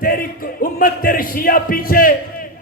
तेरी उम्मत तेरे शिया पीछे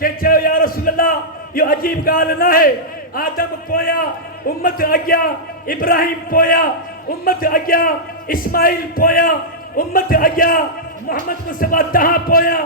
के चयो या रसूल अल्लाह यो अजीब गाल ना है। आदम पोया उम्मत अग्या, इब्राहिम पोया उम्मत अग्या, इस्माइल पोया उम्मत अग्या, मोहम्मद मुस्तफा तहां पोया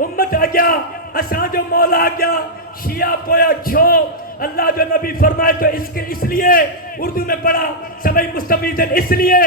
उम्मत अग्या, असा जो मौला अग्या शिया पोया छो। अल्लाह जो नबी फरमाए तो इसलिए उर्दू में पढ़ा सभी मुस्तफीद, इसलिए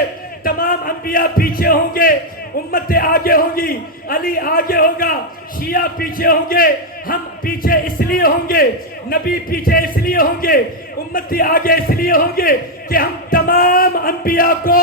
तमाम अंबिया पीछे होंगे, उम्मतें आगे होंगी, अली आगे होगा, शिया पीछे होंगे, हम पीछे इसलिए होंगे, नबी पीछे इसलिए होंगे, उम्मती आगे इसलिए होंगे कि हम तमाम अंबिया को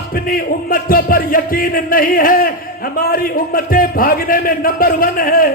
अपनी उम्मतों पर यकीन नहीं है। हमारी उम्मतें भागने में नंबर 1 है।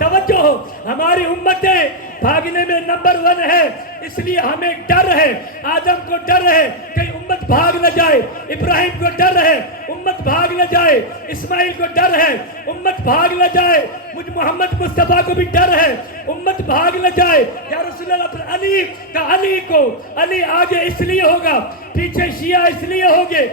तवज्जो, हमारी उम्मतें भागने में नंबर 1 है, इसलिए हमें डर है। आदम को डर है कहीं उम्मत भाग न जाए, इब्राहिम को डर है उम्मत भाग न जाए, इस्माइल को डर है उम्मत भाग न जाए, मुझ मोहम्मद मुस्तफा को भी डर है उम्मत भाग न जाए। या रसूल अल्लाह अली का, अली को अली आगे इसलिए होगा, पीछे शिया इसलिए होंगे।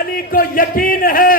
अली को यकीन है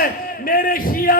मेरे शिया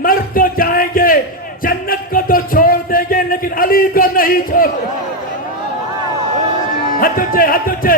मर तो जाएंगे, जन्नत को तो छोड़ देंगे, लेकिन अली को नहीं छोड़। हाथ उच्चे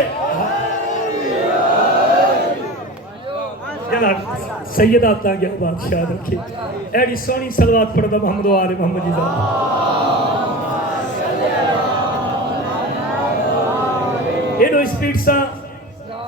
जनाब सैयदा तागिया बादशाह रखी एडी सोनी सलवात पढ़दा मोहम्मद आले मोहम्मद जी एडो स्पीड सा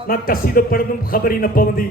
मां कसीदो पढ़दुम खबर ही न पवंदी,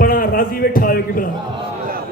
पढ़ा राजी वेठा आयो कि भला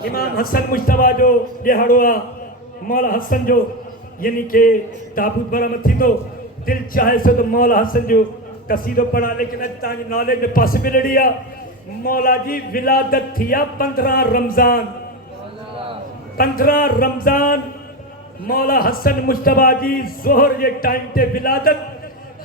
इमाम हसन मुश्तबा जो दिहाड़ो आ मौला हसन जो यानी के ताबूत बरामद थी तो दिल चाहे सो तो मौला हसन जो कसीदो पढ़ा, लेकिन अज ताजी नॉलेज में पॉसिबिलिटी आ मौला जी विलादत थी 15 रमजान 15 रमजान मौला हसन मुश्तबा जी जोहर जे टाइम ते विलादत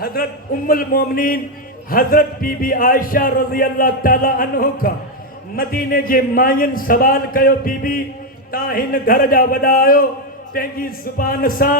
हजरत उम्मुल मोमिनीन हजरत बीबी आयशा रजी अल्लाह ताला अन्हो का मदीने जे मायन सवाल कयो बीबी ता हिन घर जा वडा आयो पंहिंजी ज़ुबान सां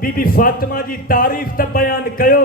बीबी फातिमा जी तारीफ़ त बयान कयो।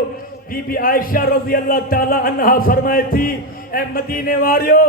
बीबी आयशा रज़ी अल्लाह ताला अन्हा फरमाए थी ए मदीने वारियो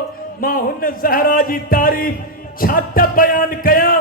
मां हुन ज़हरा जी तारीफ़ छा त बयान कया।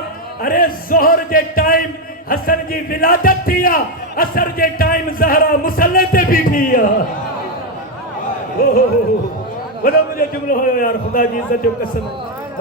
अरे ज़ोहर जे टाइम हसन जी विलादत थी आ, असर जे टाइम ज़हरा मुसल्ले ते बीठी आ। वॾो मुझे जुमलो हो यार, खुदा जी इज्जत जो कसम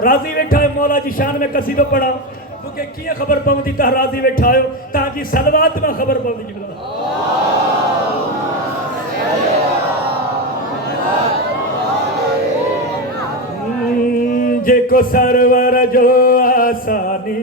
राज़ी वेठा है मौला जी शान में कसीदो पढ़ा मुझे किए खबर पवंदी ता राज़ी वेठा आयो ताजी सलवात में खबर पवंदी जुमला। जेको सरवर जो आसानी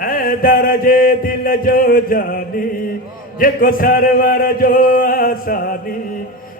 ऐ दरजे दिल जो जानी, जेको सरवर जो आसानी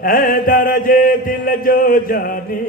ऐ दरजे दिल जो जानी,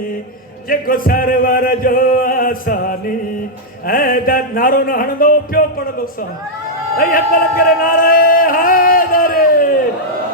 जेको सरवर जो आसानी ऐ दर नारो न हणंदो पियो पढ़ंदो सा भई हकल करे नारे हैदरे।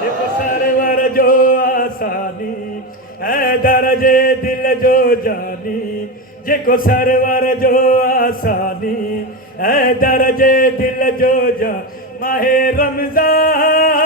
जेको सरवर जो आसानी ऐ दरजे दिल जो जानी, जेको सरवर जो आसानी ऐ दरजे दिल जो जा। माहे रमजान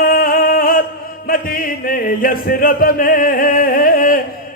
मदीने यसरब में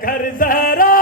घर ज़हरा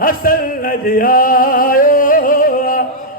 हसन लज आयो,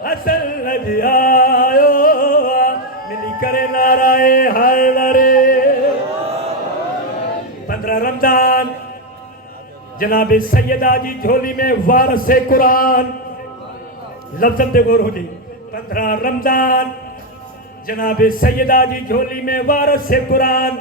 हसन लज आयो मिली करे नाराए हैदरे। 15 रमजान जनाब सैयदा जी झोली में वारसे कुरान लफ्ज़न ते गौर हुजे। 15 रमजान जनाब सैयदा जी झोली में वारसे कुरान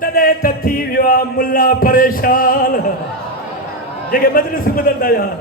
तदे थी वियो मुल्ला परेशान जेके मजलिस बदलदा यार।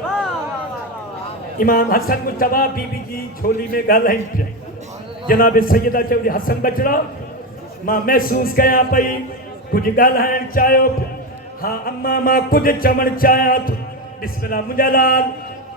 इमाम हसन मुश्तबा बीबी जी झोली में ॻाल्हाइनि पिया। जनाब सैयदा चवंदी हसन बचड़ा मां महसूस कया पई कुछ ॻाल्हाइण चाहियो। हाँ अम्मा मां कुछ चवण चाहियां थो। बिस्मिल्लाह मुंहिंजा लाल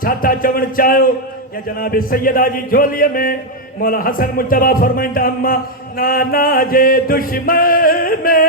छा था चवण चाहियो। या जनाब सैयदा जी झोलीअ में मौला हसन मुश्तबा फरमाइंदा अम्मा नाना जे दुश्मन में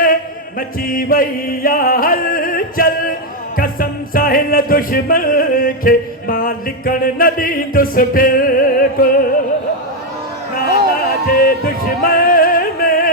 मची वई या हलचल, कसम साहिल दुश्मन के मां लिकण न ॾींदुसि बिल्कुल। नाना जे दुश्मन में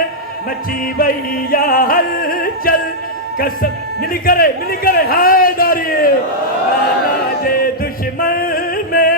मची वई या हलचल, कसम मिली करे हैदरी। नाना जे दुश्मन में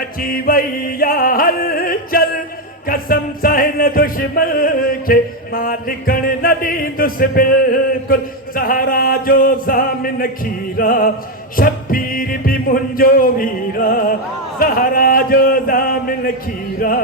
मची वई या हलचल कसम सहन दुश्मन के मालिकण न ॾींदुसि बिल्कुल ज़हरा जो ज़ामिन खीरा शब्बीर भी मुंहिंजो वीरा ज़हरा जो ज़ामिन खीरा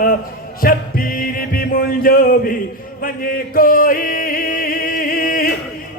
शब्बीर भी मुंहिंजो भी वञे कोई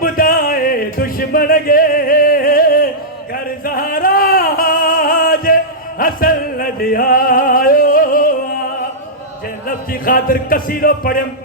ॿुधाए दुश्मन खे घर ज़हरा जे हसन लॾे आयो जे लफ़्ज़ी ख़ातिर कसीरो पढ़ियमि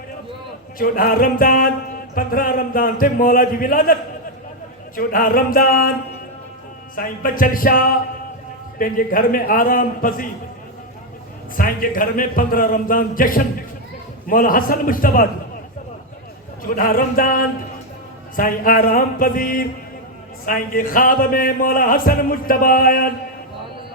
14 रमज़ान 15 रमज़ान ते मौला जी विलादत 14 रमज़ान साईं बचल शाह पंहिंजे घर में आराम पज़ीर साईं के घर में 15 रमज़ान जश्न मौला हसन मुश्तबा 14 रमज़ान साईं आराम पज़ीर साईं के ख्वाब में मौला हसन मुश्तबा आया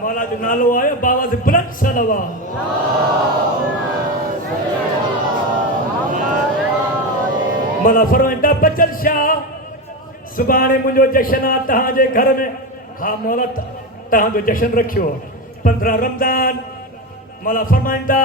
मौला जो नालो आयो बाबा से बुलंद सलवा मौला फरमाईंदा बचल शाह सुभाणे मुंहिंजो जश्न आहे तव्हांजे घर में हा मौला तव्हांजो जश्न रखियो 15 रमज़ान मौला फरमाईंदा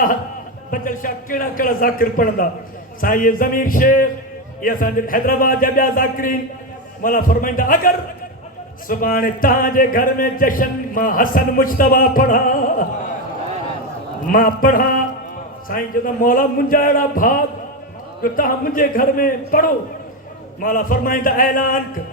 बचल शाह कहिड़ा कहिड़ा ज़ाकिर पढ़ंदा साईं ज़मीर शेख ये असांजे हैदराबाद जा ॿिया ज़ाकिरीन मौला फरमाईंदा अगरि सुभाणे तव्हांजे घर में जश्न मां हसन मुश्तबा पढ़ा मां पढ़ा साईं चवंदा मौला मुंहिंजा अहिड़ा भाग जो तव्हां मुंहिंजे घर में पढ़ो मौला फरमाईंदा ऐलान कर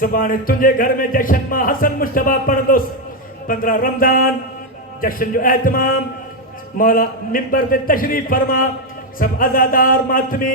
सुभाणे तुंहिंजे घर में जश्न मां हसन मुश्तबा पढ़ंदुसि 15 रमज़ान जश्न जो एहतमाम मौला मिंबर ते तशरीफ़ फरमा सब अज़ादार मातमी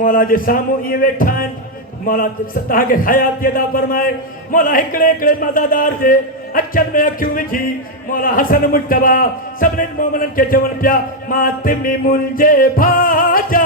मौला जे साम्हूं इहे वेठा आहिनि मौला तव्हांखे हयाती अदा फरमाए मौला हिकिड़े हिकिड़े मज़ादार जे अखियुनि में अखियूं विझी मौला हसन मुश्तबा सभिनीनि मोमिननि खे चवनि पिया मातमी मुंहिंजे भाजा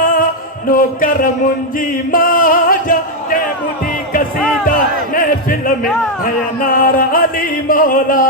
नौकर मुंहिंजी माजा जंहिं ॿुधी कसीदा महफ़िल में हया नारा अली मौला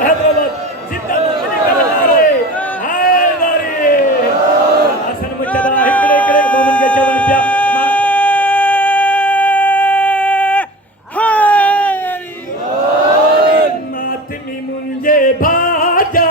हैदराबाद जिंदा नारे हैदरी हसन मुश्तबा हिकिड़े हिकिड़े मोमिन खे चवनि पिया मातमी मुंहिंजे भाजा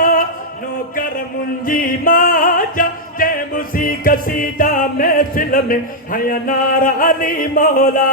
नौकर मुंहिंजी माजा जंहिं ॿुधी कसीदा महफ़िल में हया नारा अली मौला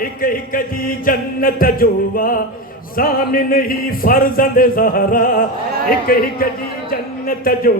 हिक हिक जी जन्नत जो ज़ामिन ही फर्ज़ंद ज़हरा हिक हिक जी जन्नत जो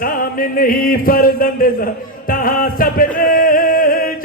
ज़ामिन ही फर्ज़ंद ज़हरा तव्हां सभिनी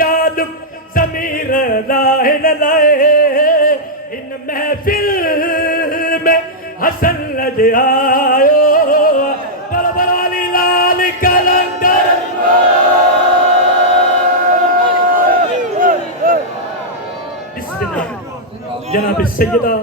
जालु ज़मीर लाहे न लाहे इन महफ़िल में हसन लॼ आयो बरबराली लाल कलंदर जनाब सैयदा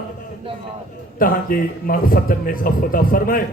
तव्हांजे मार्फत में इज़ाफ़ो फरमाए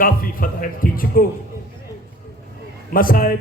काफ़ी फ़ज़ाइल थी चुको मसाइब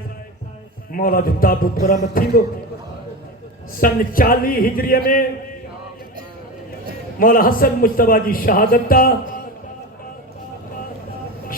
मौला जो ताबूत बरामद थींदो सन 40 हिजरीअ में मौला हसन मुश्तबा जी शहादत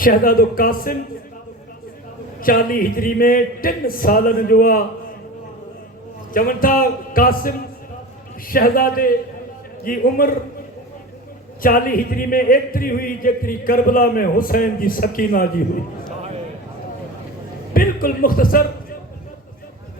शहज़ादो कासिम 40 हिजरी में 3 सालनि जो आहे चवनि था कासिम शहज़ादे जी उम्र 40 हिजरी में एतिरी हुई जेतिरी करबला में हुसैन जी सकीना जी हुई बिल्कुलु मुख़्तसर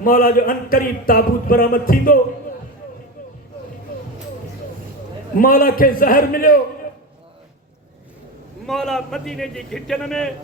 मौला जो अनकरीब ताबूत बरामद थींदो मौला खे ज़हर मिलियो मौला मदीने जी घिटियुनि में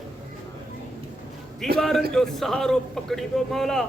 दीवारनि जो सहारो पकड़ींदो मौला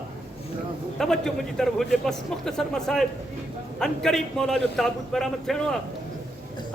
तवज्जो मुंहिंजी तरफ़ हुजे बस मुख़्तसर मसाइब अनकरीब मौला जो ताबूत बरामद थियणो आहे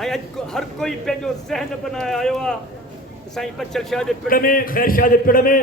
ऐं अॼु हर कोई पंहिंजो ज़हन बनाए आयो आहे साईं बचल शाह जे पिड़ में ख़ैर शाह जे पिड़ में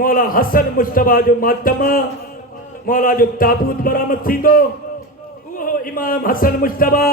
मौला हसन मुश्तबा जो मातम मौला जो ताबूत बरामद थींदो उहो इमाम हसन मुश्तबा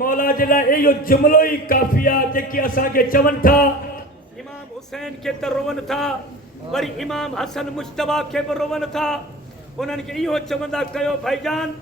मौला जे लाइ इहो जुमिलो ई काफ़ी आहे जेके असांखे चवनि था इमाम हुसैन खे त रोवनि था वरी इमाम हसन मुश्तबा खे बि रोवनि था उन्हनि खे इहो चवंदा कयो भाईजान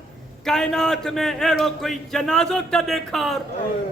कायनात में अहिड़ो कोई जनाज़ो त ॾेखार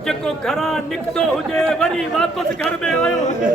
जेको घरां निकितो हुजे वरी वापसि घर में आयो हुजे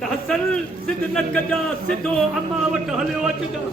त हसन ज़िद न कजां सिधो अम्मा वटि हलियो अचिजां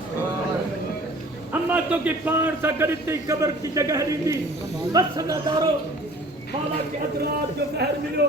अम्मा तोखे पाण सां गॾु हिते क़बर जी जॻह ॾींदी बसि सदादारो मौला के अदरात जो जहर मिलो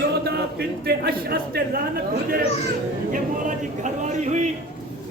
जोधा बिनते अशअस ते लानत हुजे ये मौला जी घरवारी हुई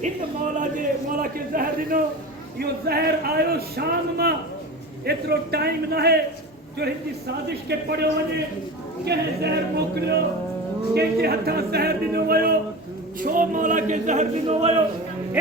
इन मौला के जहर दिनो यो जहर आयो शाम मां एतरो टाइम न है जो हिंदी साजिश के पड़ियो वने के जहर मोकलियो के हथा जहर दिनो वयो छो मौला के जहर दिनो वयो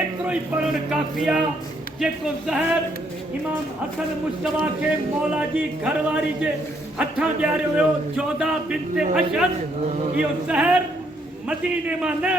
एतरो ही पढ़न काफिया जेको जहर इमाम हसन मुश्तबा के मौला जी घरवारी जे हथा ॾियारियो हुयो जोधा बिनते अशद इहो ज़हर मदीने मां न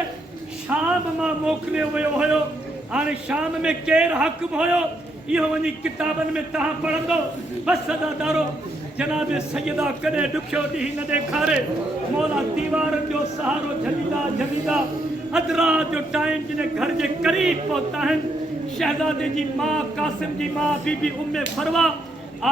शाम मां मोकिलियो वियो हुयो हाणे शाम में केरु हक़ हुयो इहो वञी किताबनि में तव्हां पढ़ंदो बसि अदादारो जनाब सैयदा कॾहिं ॾुखियो ॾींहुं न ॾेखारे मौला दीवारनि जो सहारो झलींदा झलींदा अदरा जो टाइम जिन घर जे क़रीब पहुता आहिनि शहजादे जी मां कासिम जी मां बीबी उम्मे फरवा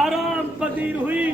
आराम पजीर हुई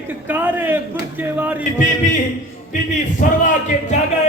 एक कारे बुरके वारी बीबी फरवा के जागे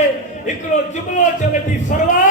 एकड़ो जुमलो चले थी फरवा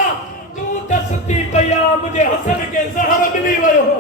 तू त सुती पया मुझे हसन के जहर मिली वयो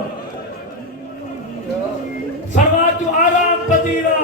फरवा तू आराम पजीरा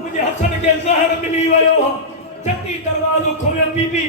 मुझे हसन के जहर मिली वयो चंगी दरवाजो खोलियो बीबी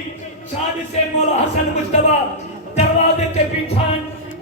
छाड़ से मौला हसन मुस्तफा दरवाजे ते बीठा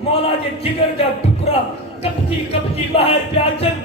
मौला जे जिगर जा टुकड़ा कपची कपची बाहर प्याचन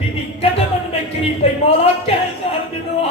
बीबी कदमन में किरी पई मौला कह जहर दिनो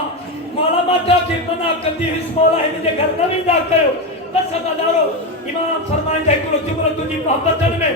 मौला माता के मना कंदी इस मौला इन जे घर न विदा कयो बस अदादारो इमाम फरमाइंदा हिकिड़ो जुमलो तुंहिंजी मोहब्बतनि में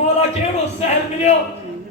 मौला के एड़ो जहर मिलियो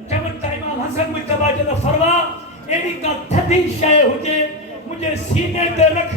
चवनि था इमाम हसन मुस्तफा जो फरवा एड़ी का थधी शय हुजे मुझे सीने ते रख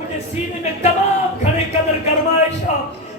मुझे सीने में तमाम घणे कदर गरमाइश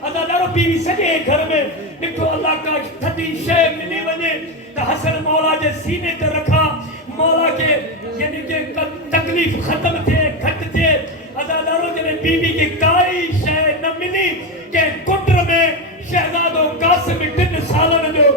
अदादारो बीवी सजे घर में देखो अल्लाह का थदी शय मिली वने त हसन मौला जे सीने ते रखा मौला के यानी के तकलीफ खत्म थे घट थे अदादारो जने बीवी के काई शय न मिली के कुंडर में शहजादो कासिम 3 सालन जो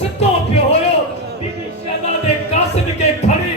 सुतो पियो होयो बीवी शहजादे कासिम के खड़ी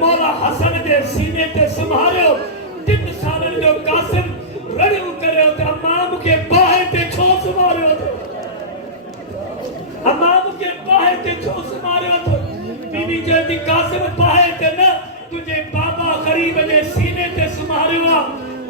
मौला हसन जे सीने ते संभालियो 3 सालन जो कासिम रड़ियो करियो त अम्मा मुके बाहे ते छो संभालियो अम्मा मुके बाहे ते छो संभालियो बीवी जे कासिम बाहे ते न तुझे बाबा गरीब जे सीने ते संभालियो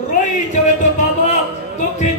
रोई चवे तो बाबा तोखे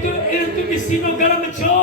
तुझी सीनो गरम छो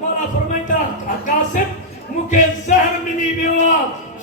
मौला फरमाइंदा कासिम मुके जहर मिली वियो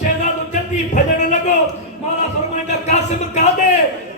शहजादो जल्दी भजन लगो मौला फरमाइंदा कासिम कादे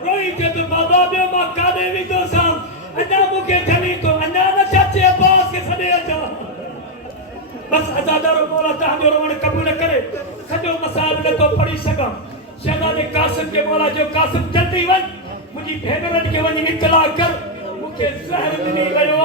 रोई चे तो बाबा बियो मां कादे विदो सां अना मुके थली तो अना न चाचे अब्बास के सदे अचा बस अदादारो मौला तहां रोवण कबूल करे सजो मसाल न तो पढ़ी सका शहजादे कासिम के मौला जो कासिम जल्दी वन मुझी भेनरन के वनी इत्तला कर मुके जहर मिली गयो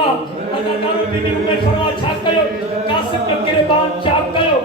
अदादारो बीबी उम्मे फरवा छा कयो कासिम जो गिरबान चाक कयो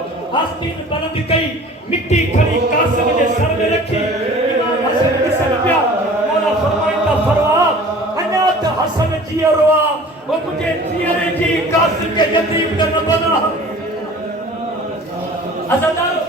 आस्तीन बुलंद कई मिट्टी खड़ी कासिम जे सर में रखी इमाम हसन किसन पिया मौला फरमाइंदा फरवा अना त हसन जियरोआ वो मुझे जियरे जी कासिम के यतीम न बना अदादारो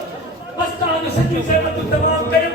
बस्तान सच्ची सेवत तमाम कयो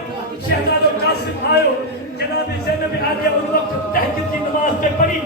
शहजादो कासिम आयो जनाब ज़ैनब आलिया उन वक्त तहज्जुद की नमाज पे पढ़ी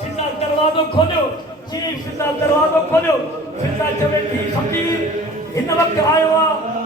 फिजा दरवाजो खोलियो जी फिजा दरवाजो खोलियो फिजा चवे थी फकीर इन वक्त आयो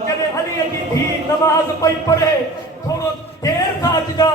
जने अली जी भी नमाज पई पढ़े थोड़ो देर था अचदा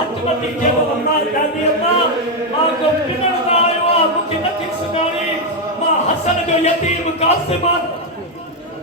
हथ मती के अम्मा दादी अम्मा मां को पिनण आयो मुझे नथी सुनाणी मां हसन जो यतीम कासिम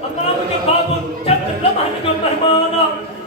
अम्मा मुझे बाबू चंद लम्हन जो मेहमान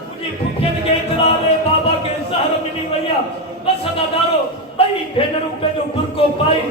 मुझे भुखन के इतलावे बाबा के जहर मिली वया बस अदादारो बई भेनरू पे जो बुरको पाई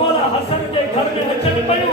मौला हसन के घर में अचन पयो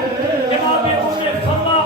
जनाबे उन्हें फरमा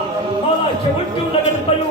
मौला के उल्टू लगन पयो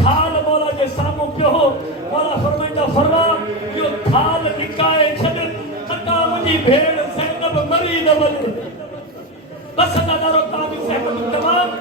थाल मौला के सामू पियो मौला फरमाइंदा फरमा यो थाल निकाए छड अता मुझी भेड़ ज़ैनब मरी न वने बस अदादारो ताबी सहमत तमाम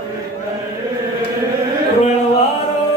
रोवारो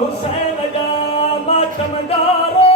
हुसैन जा मातमदारो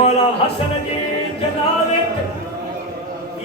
मौला हसन जी जनाज़े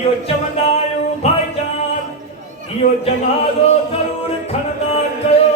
यो चवंदा आहियूं भाईजान यो जनाज़ो ज़रूर खणंदा कयो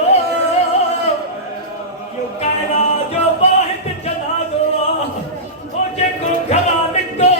यो कायरा जो वाहिद जनाज़ो ओ जेको घरा निकतो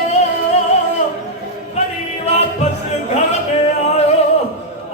वरी वापस घर में आयो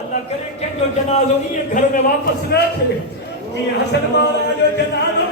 अल्लाह करे कंहिंजो जनाज़ो ईअं घर में वापस न थिए ईअं हसन मौला जो जनाज़ो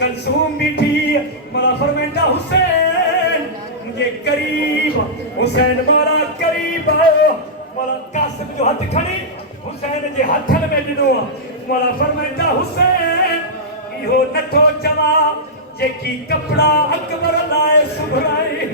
कलसूम बीठी मला फरमेंदा हुसैन मुझे करीब हुसैन मारा करीब आयो मला कासिम जो हथ खणी हुसैन जे हथन में ॾिनो मला फरमेंदा हुसैन इहो नथो चवा जेकी कपड़ा अकबर लाए सुभराई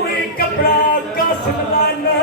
उही कपड़ा कासिम लाए न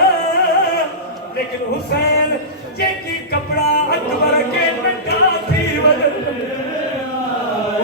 लेकिन हुसैन जेकी कपड़ा अकबर के नंढा थी वञनि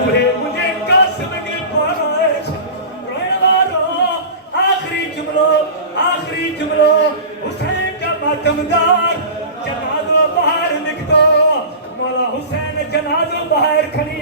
उहे मुझे कासिम के पाए रोइण वारो आखिरी जुमलो हुसैन का मातमदार जनाज़ो बाहर निकतो मौला हुसैन जनाज़ो बाहर खणी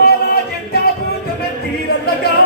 मौला जे ताबूत में तीर लगा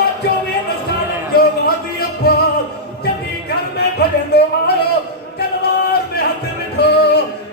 और 24 सालन जो गाज़ी अब्बास जल्दी घर में भजंदो आयो तलवार में हथ विधो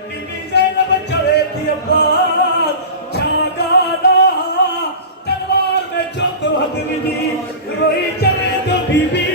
बीबी ज़ैनब चढ़े थी अब्बास छागाला तलवार में चौथो हथ विधी रोई चले तो बीबी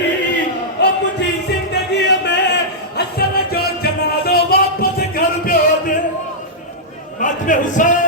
और मुझी जिंदगी में हसन जो जनाज़ो वापस घर पियो दे रात में हुसैन